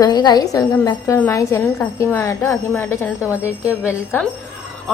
So hey guys, welcome back to my channel Kakima Adda channel. তোমাদেরকে welcome.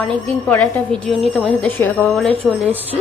অনেক দিন পরে একটা ভিডিও নিয়ে তোমাদের সাথে শেয়ার করবো বলে চলে এসেছি।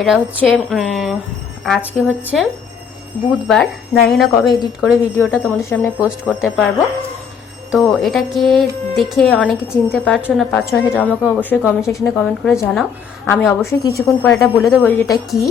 এটা হচ্ছে আজকে হচ্ছে বুধবার। জানি না কবে এডিট করে ভিডিওটা তোমাদের সামনে পোস্ট করতে পারবো। তো এটাকে দেখে অনেকে চিনতে পারছো না সেটা আমাকে অবশ্যই কমেন্ট সেকশনে কমেন্ট করে জানাও। আমি অবশ্যই কিছুক্ষণ পরে এটা বলে দেবো যেটা কী।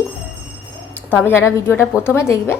তবে যারা ভিডিওটা প্রথমে দেখবে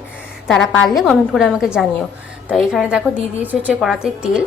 তারা পারলে কমেন্ট করে আমাকে জানিও। তো এখানে দেখো দিয়ে দিয়েছে হচ্ছে কড়াতে তেল।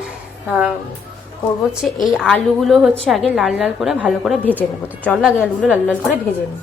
করবো হচ্ছে এই আলুগুলো হচ্ছে আগে লাল লাল করে ভালো করে ভেজে নেবো। তো চল আগে আলুগুলো লাল লাল করে ভেজে নেব।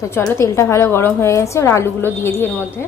তো চলো, তেলটা ভালো গরম হয়ে গেছে, আর আলুগুলো দিয়ে দিই এর মধ্যে।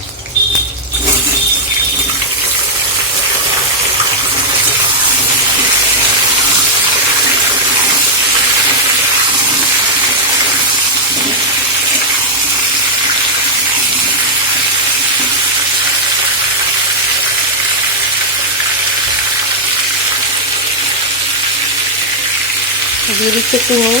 দিয়ে দিচ্ছি একটু নুন,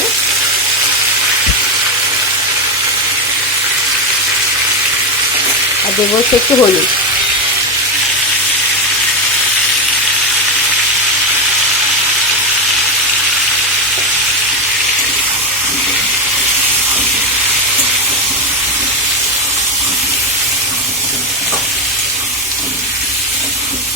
আর দেবো হচ্ছে একটু হলুদ।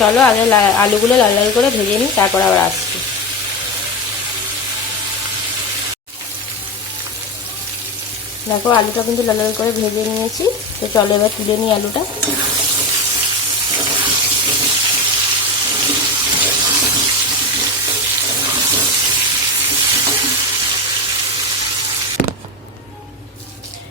চলো আগে আলুগুলো লাল লাল করে ভেজে নিই, তারপর আবার আসছি। দেখো আলুটা কিন্তু লাল লাল করে ভেজে নিয়েছি। তো চলো এবার তুলে নিই আলুটা।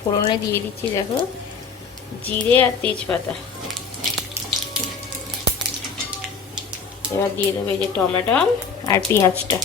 ফোড়নে দিয়ে দিচ্ছি দেখো জিরে আর তেজপাতা। এবার দিয়ে দেবো এই যে টমেটো আর পেঁয়াজটা।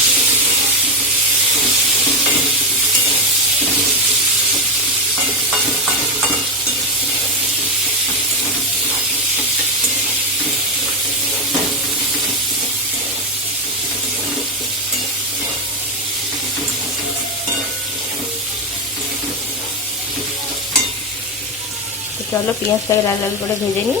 চলো পেঁয়াজটাকে লাল লাল করে ভেজে নিই।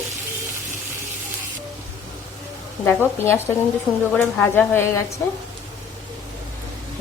দেখো পেঁয়াজটা কিন্তু সুন্দর করে ভাজা হয়ে গেছে,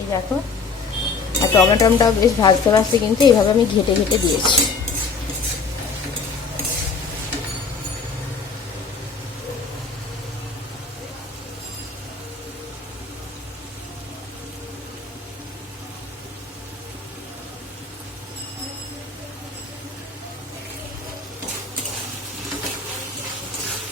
এই দেখো। আর টমেটোটাও বেশ ভাজতে ভাজতে কিন্তু এইভাবে আমি ঘেটে ঘেটে দিয়েছি।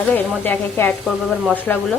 চলো এর মধ্যে একে একে অ্যাড করবো এবার মশলাগুলো।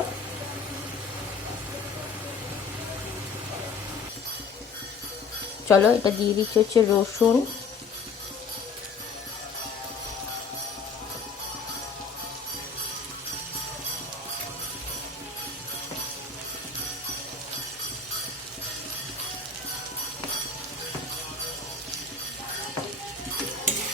চলো এটা দিয়ে দিচ্ছি হচ্ছে রসুন,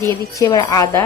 দিয়ে দিচ্ছি এবার আদা,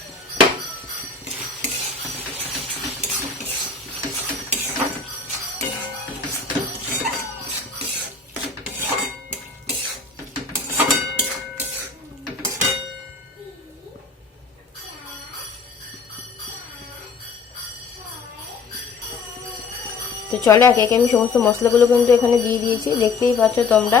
তো চলো একে একে আমি সমস্ত মশলাগুলো কিন্তু এখানে দিয়ে দিয়েছি, দেখতেই পাচ্ছ তোমরা।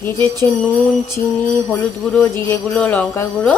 দিয়েছি হচ্ছে নুন, চিনি, হলুদ গুঁড়ো, জিরে গুঁড়ো, লঙ্কা গুঁড়ো,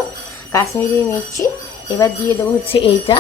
কাশ্মীরি মির্চি। এবার দিয়ে দেবো হচ্ছে এইটা,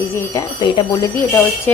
এই যে এটা। তো এটা বলে দিই, এটা হচ্ছে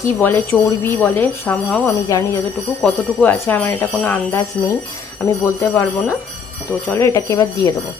কি বলে, চর্বি বলে সামহাও, আমি জানি যতটুকু। কতটুকু আছে আমার এটা কোনো আন্দাজ নেই, আমি বলতে পারবো না। তো চলো এটাকে এবার দিয়ে দেবো।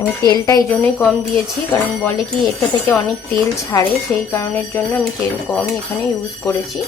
আমি তেলটা এই জন্যই কম দিয়েছি, কারণ বলে কি এটা থেকে অনেক তেল ছাড়ে, সেই কারণের জন্য আমি তেল কমই এখানে ইউজ করেছি।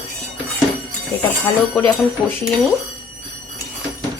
এটা ভালো করে এখন কষিয়ে নিই।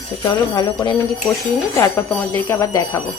তো চলো ভালো করে আমি কষিয়ে নিই, তারপর তোমাদেরকে আবার দেখাবো।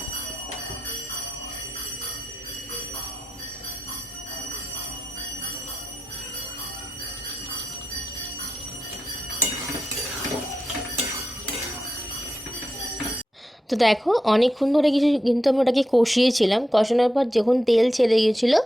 তো দেখো অনেকক্ষণ ধরে কিন্তু আমি ওটাকে কষিয়েছিলাম। কষানোর পর যখন তেল ছেড়ে গিয়েছিলো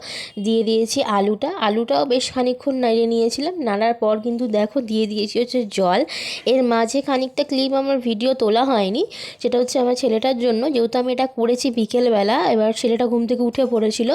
দিয়ে দিয়েছি আলুটাও বেশ খানিকক্ষণ নাড়িয়ে নিয়েছিলাম। নাড়ার পর কিন্তু দেখো দিয়ে দিয়েছি হচ্ছে জল। এর মাঝে খানিকটা ক্লিপ আমার ভিডিও তোলা হয়নি, সেটা হচ্ছে আমার ছেলেটার জন্য, যেহেতু আমি এটা করেছি বিকেলবেলা। এবার ছেলেটা ঘুম থেকে উঠে পড়েছিল,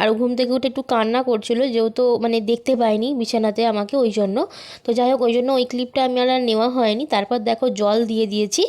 আর ঘুম থেকে উঠে একটু কান্না করছিল, যেহেতু মানে দেখতে পাইনি বিছানাতে আমাকে, ওই জন্য। তো যাই হোক, ওই জন্য ওই ক্লিপটা আমি আর নেওয়া হয়নি। তারপর দেখো জল দিয়ে দিয়েছি।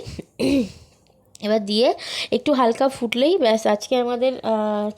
এবার দিয়ে একটু হালকা ফুটলেই ব্যাস, আজকে আমাদের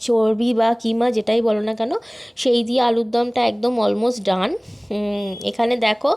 চর্বি বা কিমা যেটাই বলো না কেন, সেই দিয়ে আলুর দমটা একদম অলমোস্ট ডান। এখানে দেখো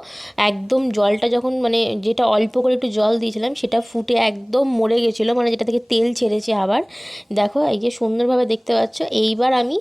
একদম জলটা যখন মানে যেটা অল্প করে একটু জল দিয়েছিলাম সেটা ফুটে একদম মরে গেছিলো, মানে যেটা থেকে তেল ছেড়েছে আবার। দেখো এই যে সুন্দরভাবে দেখতে পাচ্ছ। এইবার আমি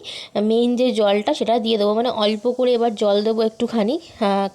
মেইন যে জলটা সেটা দিয়ে দেবো, মানে অল্প করে এবার জল দেবো একটুখানি,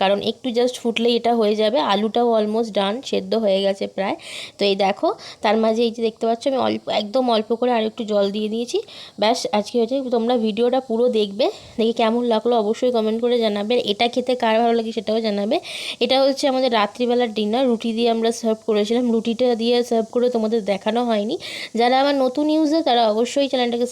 কারণ একটু জাস্ট ফুটলেই এটা হয়ে যাবে। আলুটাও অলমোস্ট ডান, সেদ্ধ হয়ে গেছে প্রায়। তো এই দেখো তার মাঝে এই যে দেখতে পাচ্ছ আমি একদম অল্প করে আর একটু জল দিয়ে দিয়েছি। ব্যাস আজকে হচ্ছে, তোমরা ভিডিওটা পুরো দেখবে, দেখে কেমন লাগলো অবশ্যই কমেন্ট করে জানাবে। এটা খেতে কার ভালো লাগে সেটাও জানাবে। এটা হচ্ছে আমাদের রাত্রিবেলার ডিনার, রুটি দিয়ে আমরা সার্ভ করেছিলাম। রুটিটা দিয়ে সার্ভ করে তোমাদের দেখানো হয়নি। যারা আমার নতুন ইউজার তারা অবশ্যই চ্যানেলটাকে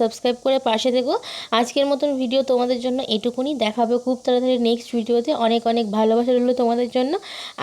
সাবস্ক্রাইব করে পাশে থেকো। আজকের মতন ভিডিও তোমাদের জন্য এটুকুনি, দেখাবে খুব তাড়াতাড়ি নেক্সট ভিডিওতে। অনেক অনেক ভালোবাসা রইলো তোমাদের জন্য।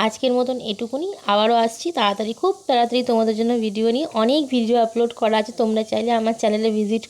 আজকের মতন এটুকুনি, আবারও আসছি তাড়াতাড়ি, খুব তাড়াতাড়ি তোমাদের জন্য ভিডিও নিয়ে। অনেক ভিডিও আপলোড করা আছে, তোমরা চাইলে আমার চ্যানেলে ভিজিট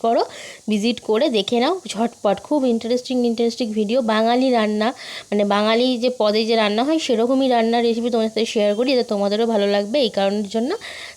করে দেখে নাও ঝটপট। খুব ইন্টারেস্টিং ভিডিও, বাঙালি রান্না, মানে বাঙালি যে পদে যে রান্না হয় সেরকমই রান্নার রেসিপি তোমাদের সাথে শেয়ার করি, যাতে তোমাদেরও ভালো লাগবে, এই কারণের জন্য।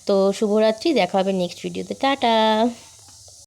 তো শুভরাত্রি, দেখা হবে নেক্সট ভিডিওতে, টাটা।